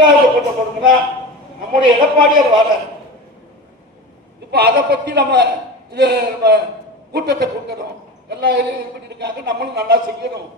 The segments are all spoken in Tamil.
எதுக்காக கூட்டப்படுதுன்னா நம்முடைய எடப்பாடியார் வர இப்ப அதை பத்தி நம்ம கூட்டத்தை கூட்டணும், எல்லாம் இது பண்ணிருக்காங்க, நம்மளும் நல்லா செய்யணும்.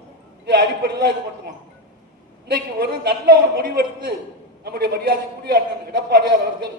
இது அடிப்படையில் இது பண்ணுவோம். இன்னைக்கு ஒரு நல்ல ஒரு முடிவெடுத்து நம்முடைய மரியாதைக்குரிய அண்ணன் எடப்பாடியார் அவர்கள்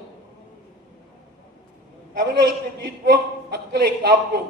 தமிழகத்தை மீட்போம், மக்களை காப்போம்,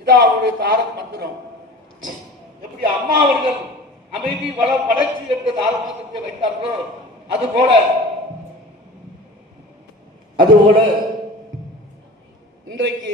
இதான் அவருடைய தாரக மந்திரம். எப்படி அம்மா அவர்கள் அமைதி வளம் வளர்ச்சி என்ற தாரக மந்திரத்தை வைத்தார்களோ அதுபோல இன்றைக்கு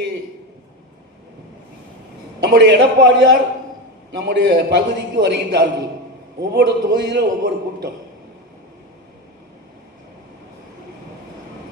நம்முடைய எடப்பாடியார் நம்முடைய பகுதிக்கு வருகின்றார்கள். ஒவ்வொரு தொகுதியிலும் ஒவ்வொரு கூட்டம்.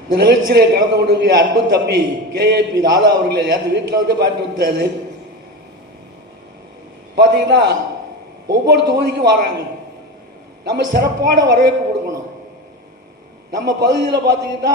இந்த நிகழ்ச்சியிலே கலந்து கொண்டிருக்கிற அன்பு தம்பி KAP ராதா அவர்களை நேற்று வீட்டில் வந்து பார்த்து வந்தாரு. பார்த்தீங்கன்னா ஒவ்வொரு தொகுதிக்கும் வராங்க. நம்ம சிறப்பான வரவேற்பு கொடுக்கணும். நம்ம பகுதியில் பார்த்தீங்கன்னா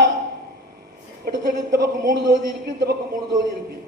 கிட்டத்தட்ட இந்த பக்கம் 3 தொகுதி இருக்குது, இந்த பக்கம் 3 தொகுதி இருக்குது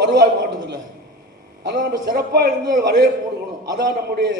வருவாய் மாவட்டத்தில். அதனால் நம்ம சிறப்பாக இருந்து வரவேற்பு கொடுக்கணும். அதான் நம்முடைய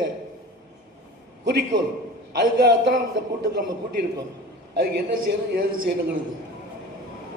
குறிக்கோள். அதுக்காகத்தான் இந்த கூட்டத்தை நம்ம கூட்டியிருக்கோம். அதுக்கு என்ன செய்யணும், ஏது செய்யணுங்கிறது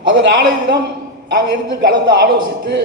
அதை நாளை தினம் நாங்கள் இருந்து கலந்து ஆலோசித்து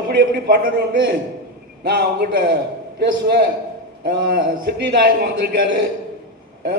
எப்படி பண்ணணும்னு நான் உங்கள்கிட்ட பேசுவேன். சிட்டி நாயகம் வந்திருக்காரு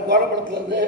கோரம்பலத்துலேருந்து.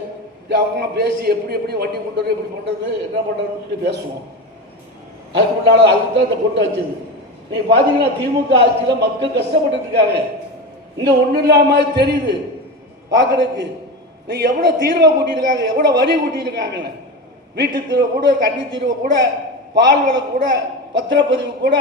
அவங்களாம் பேசி எப்படி வண்டி கொண்டு வர எப்படி பண்ணுறது என்ன பண்ணுறதுன்னு சொல்லி பேசுவோம். அதுக்கு முன்னால் அதுக்கு தான் இந்த கூட்டம் வச்சது. நீங்கள் பார்த்தீங்கன்னா திமுக ஆட்சியில் மக்கள் கஷ்டப்பட்டு இருக்காங்க. இங்கே ஒன்றும் இல்லாத மாதிரி தெரியுது பார்க்குறதுக்கு. நீங்கள் எவ்வளோ தீர்வை கூட்டியிருக்காங்க, எவ்வளோ வரி கூட்டியிருக்காங்க. வீட்டு தீர்வை கூட, தண்ணி தீர்வை கூட, பால் விலை கூட, பத்திரப்பதிவு கூட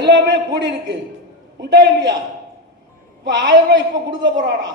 எல்லாமே கூடியிருக்கு. உண்டா இல்லையா? இப்போ 1000 ரூபாய் இப்போ கொடுக்க போகிறானா?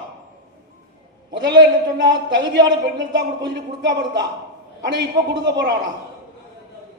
முதல்ல என்ன சொன்னால் தகுதியான பெண்கள் தான் கொஞ்சம் கொடுக்காம இருந்தான். ஆனால் இப்போ கொடுக்க போகிறானா?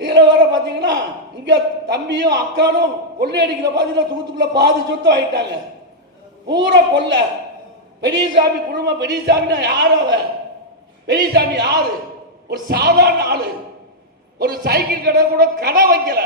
இதில் வேற பார்த்தீங்கன்னா இங்கே தம்பியும் அக்கானும் கொள்ளையடிக்கிற பார்த்தீங்கன்னா தூத்துக்குள்ள பாதி சொத்து ஆகிட்டாங்க. பூரா கொள்ளை. பெரியசாமி குடும்பம். பெரியசாமினா யார்? அவன் பெரியசாமி யாரு? ஒரு சாதாரண ஆளு. ஒரு சைக்கிள் கடை கூட கடை வைக்கல.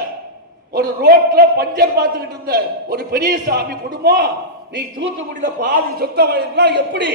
ஒரு ரோட்ல பஞ்சர் பார்த்துக்கிட்டு இருந்த ஒரு பெரியசாமி குடும்பம் நீ தூத்துக்குடியில பாதி சொத்தை வாங்கினா எப்படி?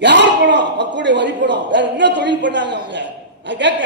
யார் பணம்? மக்களுடைய வரி பணம். வேற என்ன தொழில் பண்ணாங்க அவங்க? நான் கேட்க,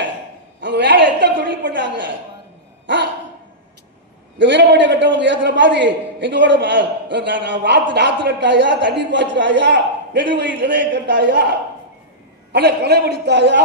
அவங்க வேற என்ன தொழில் பண்ணாங்க? இந்த வீரபாண்டிய கட்டவங்க ஏற்றுற மாதிரி எங்களோட நாத்து நட்டாயா, தண்ணீர் பாய்ச்சினாயா, நெடுவயில் நிலையம் கட்டாயா, அல்ல கொலைபடித்தாயா,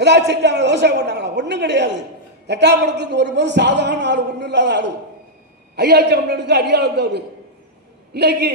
ஏதாச்சும் செஞ்சாங்க? விவசாயம் பண்ணாங்களா? ஒன்றும் கிடையாது. தட்டாமரத்துக்கு வரும்போது சாதாரண ஆளு, ஒன்றும் இல்லாத ஆளு. ஐயாச்சம்னுக்கு அடியாள் வந்தவர். இன்னைக்கு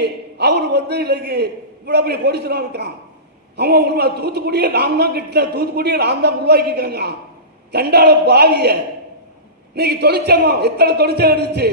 அவர் வந்து இன்னைக்கு இப்படி பொடிச்சுனா இருக்கான். அவன் தூத்துக்குடியை நான் தான் கிட்டேன், தூத்துக்குடியை நான் தான் உருவாக்கிக்கிறாங்க. தண்டாள பாவிய இன்னைக்கு தொழிற்சங்கம் எத்தனை தொழிற்சங்கம் இருந்துச்சு?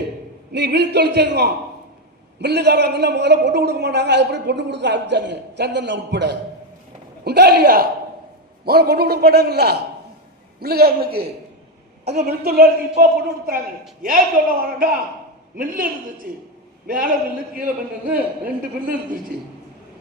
நீ மில் தொழிற்சங்கம் மில்லுக்காரங்க முதல்ல பொண்ணு கொடுக்க மாட்டாங்க. அது போய் பொண்ணு கொடுக்க ஆரம்பிச்சாங்க. சந்தன உட்பட. உண்டா இல்லையா? முதல்ல பொண்ணு கொடுக்க மாட்டாங்கல்ல மில்லுக்காரங்களுக்கு. அங்கே மில் தொழிலாளருக்கு இப்போ பொண்ணு கொடுத்தாங்க. ஏன் சொல்ல வரேன்டா, மில்லு இருந்துச்சு, மேலே மில்லு கீழே மில்லுன்னு 2 மில்லு இருந்துச்சு.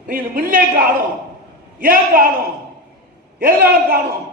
நீ இந்த மில்லே காணும். ஏன் காணும்? எதனால காணும்?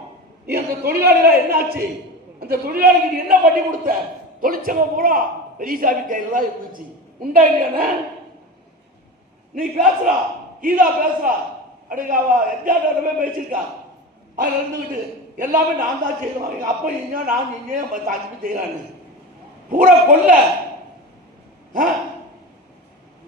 நீ அந்த தொழிலாளிகள் என்னாச்சு? அந்த தொழிலாளிக்கு நீ என்ன பண்ணி கொடுத்த? தொழிற்சங்கம் பூரா பெரியசாமி கையில் தான் இருந்துச்சு. உண்டா இல்லையானே? நீ பேசுறா, கீதா பேசுறா, அடுக்காவா எம்ஜிஆர் பேசியிருக்கா. அதில் இருந்துக்கிட்டு எல்லாமே நான் தான் செய்யணும், எங்கள் அப்பா இங்கே நான் இங்கே தங்கி செய்யறான்னு பூரா கொல்ல.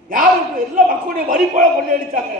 யாருக்கு? எல்லா மக்களுடைய வரி போல கொள்ளையடிச்சாங்க.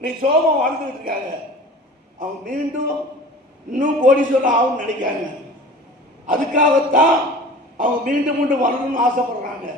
நீ சோகம் வாழ்ந்துகிட்டு இருக்காங்க. அவங்க மீண்டும் இன்னும் கோடீஸ்வரன் ஆகும்னு நினைக்காங்க. அதுக்காகத்தான் அவங்க மீண்டும் வரணும்னு ஆசைப்படுறாங்க.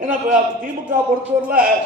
ஏன்னா திமுக பொறுத்தவரையில்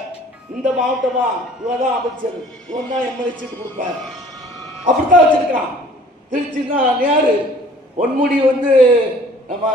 இந்த மாவட்டமா இவன் தான் அமைச்சர், இவன் தான் எம்எல்ஏ சீட்டு கொடுப்பார், அப்படித்தான் வச்சிருக்கான். திருச்சின்னா யாரு? பொன்முடி வந்து நம்ம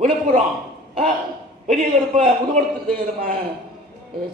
விழுப்புரம், பெரிய கருப்பை முதுகுளத்துக்கு நம்ம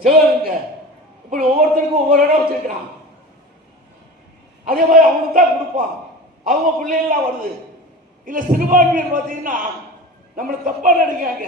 சிவகங்கை, இப்படி ஒவ்வொருத்தருக்கும் ஒவ்வொரு இடம் வச்சிருக்கிறான். அதே மாதிரி அவனுக்கு தான் கொடுப்பான். அவங்க பிள்ளைகள்லாம் வருது. இல்லை சிறுபான்மையர் பார்த்தீங்கன்னா நம்மளை தப்பாக நினைக்கிறாங்க.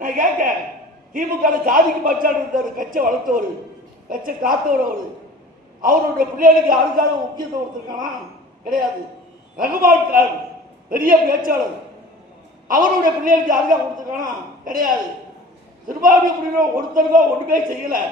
நான் கேட்க, திமுக ஜாதிக்கு பச்சாடு இருந்தார், கட்சை வளர்த்தவர், கட்சை காத்தவர். அவருடைய பிள்ளைகளுக்கு யாருக்காக முக்கியத்துவம் கொடுத்துருக்கானா? கிடையாது. ரகுமான் கான் பெரிய பேச்சாளர், அவருடைய பிள்ளைகளுக்கு யாருக்காக கொடுத்துருக்கானா? கிடையாது. சிறுபான்மை பிள்ளைகள் ஒருத்தருக்கோ ஒன்றுமே செய்யலை.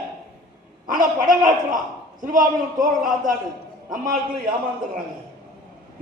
ஆனால் படம் காட்டுறான். சிறுபான்மையினர் தோழர் ஆந்தான்னு நம்ம ஆட்களை ஏமாந்துடுறாங்க.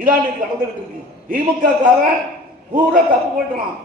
இதான் இன்னைக்கு நடந்துகிட்டு இருக்கு. திமுக காரன் பூரா தப்பு பண்றான்,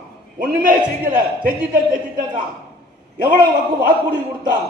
ஒண்ணுமே செய்யல, செஞ்சுட்டான். எவ்வளவு வாக்குறுதி கொடுத்தான்?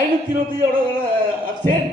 527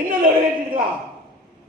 என்ன நிறைவேற்றிருக்கலாம்?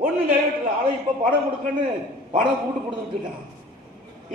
ஒண்ணு நிறைவேற்றலாம். ஆனா இப்ப பணம் கொடுக்கன்னு பணம் கூட்டு கொடுத்துட்டு இருக்கான்.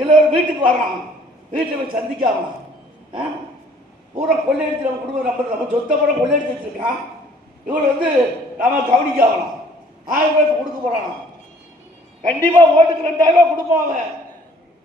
எல்லாரும் வீட்டுக்கு வர்றான், வீட்டை போய் சந்திக்காம பூரா கொள்ளையடிச்சு நம்ம குடும்பம் நம்ம சொத்த படம் கொள்ளையடிச்சு வச்சிருக்கான். இவர் நம்ம கவனிக்காமலாம் 1000 ரூபாய்க்கு கொடுக்க போறான். கண்டிப்பா ஓட்டுக்கு 2000 ரூபாய் கொடுப்பாங்க.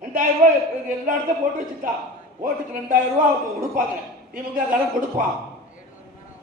2000 ரூபாய் எல்லா இடத்தையும் போட்டு வச்சுட்டான். ஓட்டுக்கு 2000 ரூபாய் அவங்க கொடுப்பாங்க. திமுக காரன் கொடுப்பான்.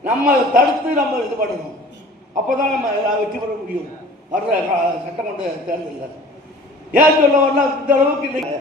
நம்ம தடுத்து நம்ம இது பண்ணணும். அப்போதான் நம்ம வெற்றி பெற முடியும் வர்ற சட்டமன்ற தேர்தலில். ஏன் சொல்ல வரலாம், இந்த அளவுக்கு இல்லை.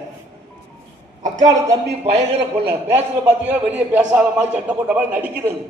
அக்கால தம்பி பயங்கர கொள்ள பேசுற பார்த்தீங்கன்னா வெளியே பேசாத மாதிரி சட்டை போட்ட மாதிரி நடிக்கிறது.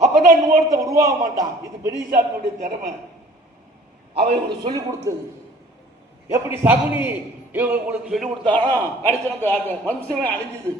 அப்பதான் இன்னொருத்த உருவாக மாட்டான். இது பெரியசாமியுடைய திறமை. அவன் இவங்களுக்கு சொல்லிக் கொடுத்தது. எப்படி சகுனி இவங்க உங்களுக்கு சொல்லிக் கொடுத்தானா கடைசி அந்த வம்சமே அழிஞ்சுது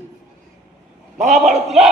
மகாபாரதத்தில்.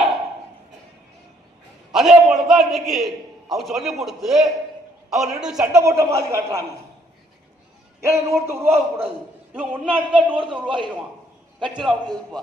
அதே போலதான் இன்னைக்கு அவன் சொல்லிக் கொடுத்து அவன் 2 சண்டை போட்ட மாதிரி காட்டுறாங்க. ஏன்னா இன்னொருத்த உருவாகக்கூடாது. இவன் ஒன்னாடி தான் இன்னொருத்த உருவாகிடுவான். கட்சியில் அவங்க எதிர்ப்பா.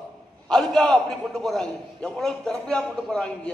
அதுக்காக அப்படி கொண்டு போறாங்க. எவ்வளவு திறமையா கொண்டு போறாங்க. இங்க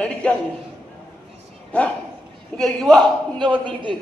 நடிக்காங்க. இங்க இவா இங்க வந்துக்கிட்டு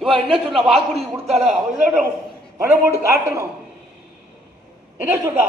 இவா என்ன சொன்னா, வாக்குறுதி கொடுத்தால அவன் இதோட பணம் போட்டு காட்டணும். என்ன சொன்னா,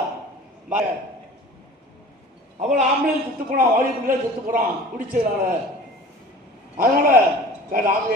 அவளை ஆம்பளையும் செத்து போனான், வாலிபுள்ள செத்து போறான் குடிச்சதுனால. அதனால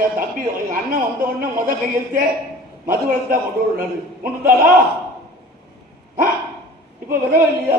என் தம்பி எங்க அண்ணன் வந்த உடனே கையெழுத்தே மதுவளத்தை தான் கொண்டு வந்தாரு. கொண்டு வந்தாரா? இப்ப விதவை இல்லையா?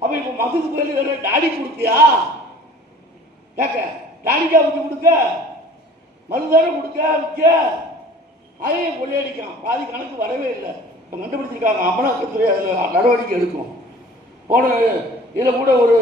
அப்ப இப்ப மதுக்கு பேரு வேற டாடி கொடுத்தியா? கேட்க டாடிக்கா ஊற்றி கொடுக்க, மதுதானே கொடுக்க விற்க, அதையும் கொள்ளையடிக்கான். பாதி கணக்கு வரவே இல்லை. இப்போ கண்டுபிடிச்சிருக்காங்க. அமலாக்கத்துறை அதில் நடவடிக்கை எடுக்கும். போன இதில் கூட ஒரு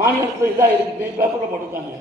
மாநிலத்தில் இதாக இருக்கு, பேப்பரில் போட்டிருக்காங்க.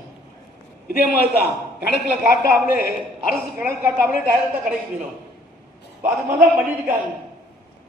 இதே மாதிரி தான் கணக்கில் காட்டாமலே, அரசு கணக்கு காட்டாமலே டைரக்டாக கடைக்கு போயிடும். இப்போ அது மாதிரி தான் பண்ணியிருக்காங்க.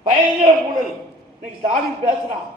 பயங்கர ஊழல். இன்னைக்கு ஸ்டாலின் பேசுகிறான்,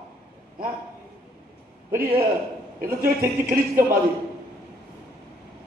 பெரிய எல்லாத்தையும் செஞ்சு கிழிச்சிட்ட மாதிரி.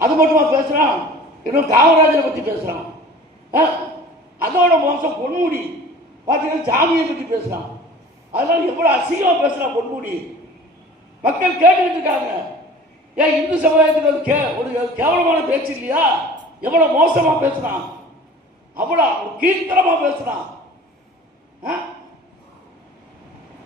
அது மட்டுமா பேசுகிறான்? இன்னும் காமராஜரை பற்றி பேசுகிறான். அதோட மோசம் பொன்முடி பார்த்தீங்கன்னா சாமியை பற்றி பேசுகிறான். அதெல்லாம் எவ்வளோ அசிங்கமாக பேசுகிறான் பொன்முடி. மக்கள் கேட்டுக்கிட்டு இருக்காங்க. ஏன் இந்து சமுதாயத்துக்கு ஒரு கேவலமான பேச்சு இல்லையா? எவ்வளோ மோசமாக பேசுகிறான், அவ்வளோ கீழ்த்தரமாக பேசுகிறான்.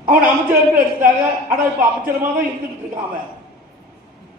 அவனை அமைச்சர் எடுத்தாங்க. ஆனால் இப்போ அமைச்சரமாக தான் இருந்துகிட்டு இருக்கான் அவன்.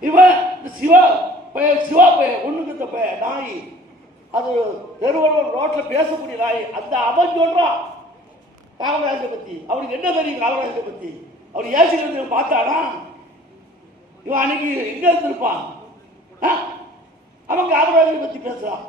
இவன் சிவா பையன் ஒண்ணுக்கு பையன் நாய், அது தெருவன் ரோட்டில் பேசக்கூடிய நாய். அந்த அவன் சொல்றான் காமராஜரை பத்தி. அவனுக்கு என்ன தெரியும் காமராஜரை பத்தி? அவர் ஏசிக்கிறது பார்த்தானா? இவன் அன்னைக்கு எங்க இருந்திருப்பான்? அவன் காமராஜரை பத்தி பேசுறான்.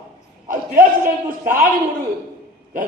அது பேசுறதுக்கு ஸ்டாலின் ஒரு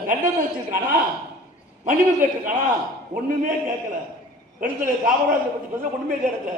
கண்டனம் வச்சிருக்கானா, மன்னிப்பு கேட்டிருக்கானா? ஒண்ணுமே கேட்கல. பெருந்தலை காமராஜரை பத்தி பேச ஒண்ணுமே கேட்கல.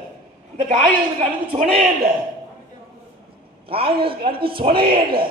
இந்த காங்கிரஸுக்கு அடுத்து சொனையே இல்லை. காங்கிரஸுக்கு அடுத்து சொனையே இல்லை.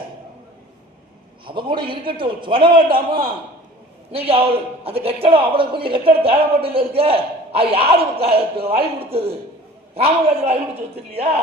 அவ கூட இருக்கட்டும், சொட வேண்டாமா? இன்னைக்கு அவர் அந்த கட்டடம், அவ்வளவு பெரிய கட்டடம் தேவைப்பட்டில் இருக்க, அது யாரு வாங்கி கொடுத்தது? காமராஜர் வாங்கி கொடுத்து இல்லையா?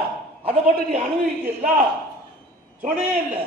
அதை மட்டும் நீ அனுபவிக்கல. சொனையே இல்லை.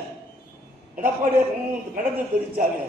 எடப்பாடியார் கடந்து தெரிச்சாங்க.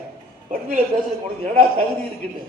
பெருமையில பேசுறதுக்கு உனக்கு என்னடா தகுதி இருக்குன்னு.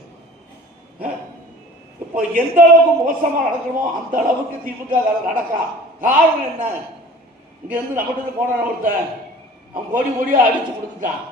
இப்போ எந்த அளவுக்கு மோசமா நடக்கணுமோ அந்த அளவுக்கு திமுக நடக்கா. காரணம் என்ன? இங்க இருந்து நம்மகிட்ட போன ஒருத்தன் அவன் கோடியா அடிச்சு கொடுத்துட்டான்.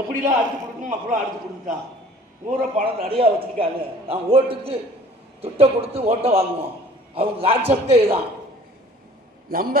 எப்படிலாம் அடிச்சு கொடுக்கணும் அப்படிலாம் அடிச்சு கொடுத்துட்டான். ஊரை பணம் நிறையா வச்சிருக்காங்க. நான் ஓட்டுக்கு துட்டை கொடுத்து ஓட்டை வாங்குவோம். அவங்க கான்செப்டே இதுதான். நம்ம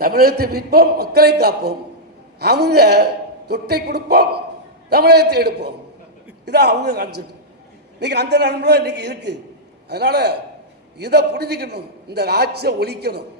தமிழகத்தை மீட்போம், மக்களை காப்போம். அவங்க துட்டை கொடுப்போம், தமிழகத்தை எடுப்போம். இதுதான் அவங்க கான்செப்ட். இன்னைக்கு அந்த நண்பர்கள் இன்னைக்கு இருக்கு. அதனால இதை புரிஞ்சுக்கணும், இந்த ஆட்சியை ஒழிக்கணும்.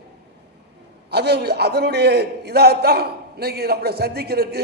அது அதனுடைய இதாகத்தான் இன்னைக்கு நம்மளை சந்திக்கிறதுக்கு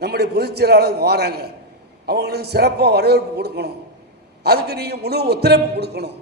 நம்முடைய பொதுச் செயலாளர் வராங்க. அவங்களுக்கு சிறப்பாக வரவேற்பு கொடுக்கணும். அதுக்கு நீங்கள் முழு ஒத்துழைப்பு கொடுக்கணும்.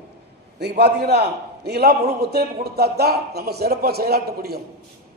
நீங்கள் பார்த்தீங்கன்னா நீங்களாம் முழு ஒத்துழைப்பு கொடுத்தா தான் நம்ம சிறப்பாக செயலாற்ற முடியும்.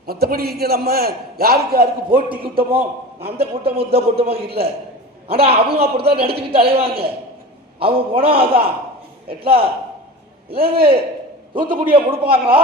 மற்றபடி இங்கே நம்ம யாருக்கு போட்டி கூட்டமோ அந்த கூட்டமோ இந்த கூட்டமோ இல்லை. ஆனால் அவங்க அப்படி தான் நடிச்சுக்கிட்டு அலைவாங்க. அவங்க குணம் அதான். எட்லா இல்லது தூத்துக்குடியை கொடுப்பாங்களா?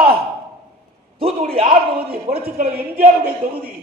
தூத்துக்குடி யார் தொகுதி? புரட்சித் தலைவர் எம்ஜிஆருடைய தொகுதி.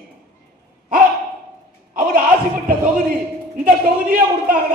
அவர் ஆசைப்பட்ட தொகுதி. இந்த தொகுதியே கொடுத்தாங்க.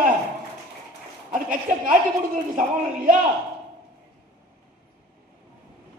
அது கட்சியை காட்டி கொடுக்கறதுக்கு சமானம் இல்லையா?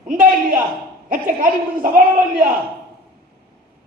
உண்டா இல்லையா? கட்சியை காட்டி கொடுக்க சமானமா இல்லையா?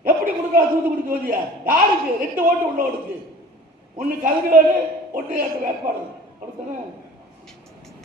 எப்படி கொடுக்கலாம் தூத்துக்குடி தொகுதிய? யாருக்கு? 2 ஓட்டு உள்ளவருக்கு. ஒன்னு கதிர்வேலு, ஒன்று அந்த வேட்பாளர்.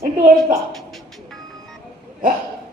2 ஓட்டு தான்.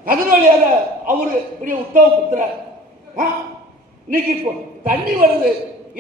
கதிர்வேலியாக அவரு பெரிய உத்தவ புத்திர. இன்னைக்கு தண்ணி வருது.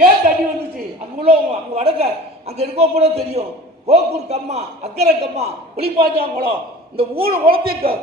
ஏன் தண்ணி வந்துச்சு? அங்க வடக்க அங்க இருக்க கூட தெரியும். கோக்கூர் கம்மா, அக்கரை கம்மா, புளிப்பாஞ்சாங்குளம், இந்த 3 குளத்தையும்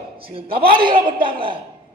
கபாடிகளை பட்டாங்க.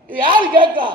இது யாரு கேட்கா?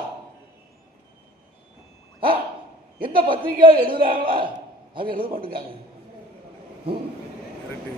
எந்த பத்திரிகையா எழுதுறாங்களா? அது எழுத மாட்டேங்காங்க.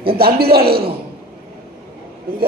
என் தம்பி தான் எழுதணும். இங்க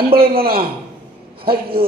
அன்பழகனா? ஐயோ,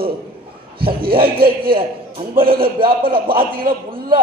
அது ஏன் கேட்க? அன்பழகன் பேப்பரை பார்த்தீங்கன்னா ஃபுல்லா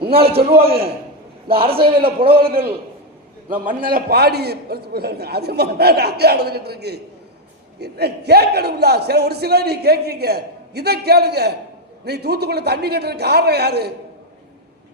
முன்னால சொல்லுவாங்க, இந்த அரசியலில் புலவர்கள் மன்னரை பாடி அது மாதிரி நாங்கள் அழுதுகிட்டு இருக்கு. என்ன கேட்கணும்ல? ஒரு சில நீ கேட்கீங்க, இதை கேளுங்க. நீ தூத்துக்குள்ள தண்ணி கட்டுறதுக்கு காரணம் யாரு?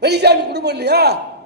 பெரியசாமி குடும்பம் இல்லையா?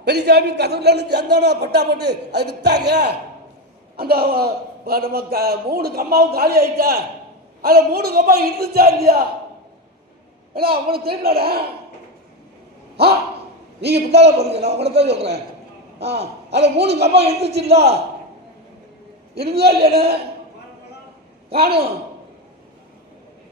பெரியசாமி கதவுல சந்தானா பட்டா போட்டு அது வித்தாங்க. அந்த 3 கம்மாவும் காலி ஆயிட்டா. அதில் 3 கம்மா இருந்துச்சா இல்லையா? ஏன்னா அவங்களுக்கு தெரியல. நீங்க பின்னால போறீங்க, நான் உங்களை தான் சொல்றேன். அதில் 3 கம்மா இருந்துச்சு இல்ல? இருந்ததா இல்லையா? காணும்.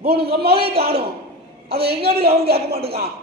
3 கம்மாவே காணும். அதை எங்கேயும் அவன் கேட்க மாட்டேங்கான்.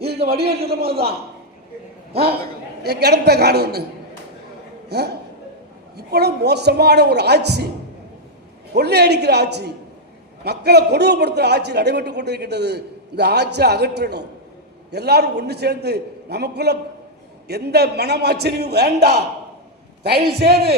இது இந்த வடிவம் சொல்லும் போதுதான் என் கிடத்த காணும்னு. இவ்வளவு மோசமான ஒரு ஆட்சி, கொள்ளையடிக்கிற ஆட்சி, மக்களை கொடுமைப்படுத்துகிற ஆட்சி நடைபெற்றுக் கொண்டிருக்கின்றது. இந்த ஆட்சியை அகற்றணும். எல்லாரும் ஒன்று சேர்ந்து நமக்குள்ள எந்த மனமாச்சரியும் வேண்டாம். தயவு செய்து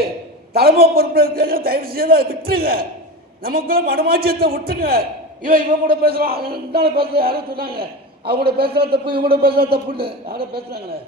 தலைமை பொறுப்பு தயவு செய்து அதை விட்டுருங்க. நமக்குள்ள மனமாச்சரியத்தை விட்டுருங்க. இவன் கூட பேசுறான், பேசுற யாரும் சொன்னாங்க, அவங்க கூட பேசுறா தப்பு, இவங்க கூட பேசுறா தப்புன்னு யாரை பேசுறாங்களே?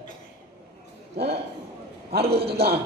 தான்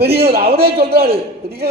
பெரியவர் அவரே சொல்றாரு. பெரிய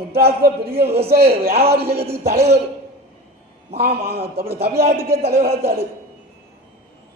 மெட்ராஸில் பெரிய விவசாய வியாபாரி சங்கத்துக்கு தலைவர், தமிழ்நாட்டுக்கே தலைவராக இருந்தாரு.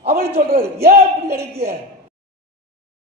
அவர் சொல்றாரு, ஏன் இப்படி நினைக்க?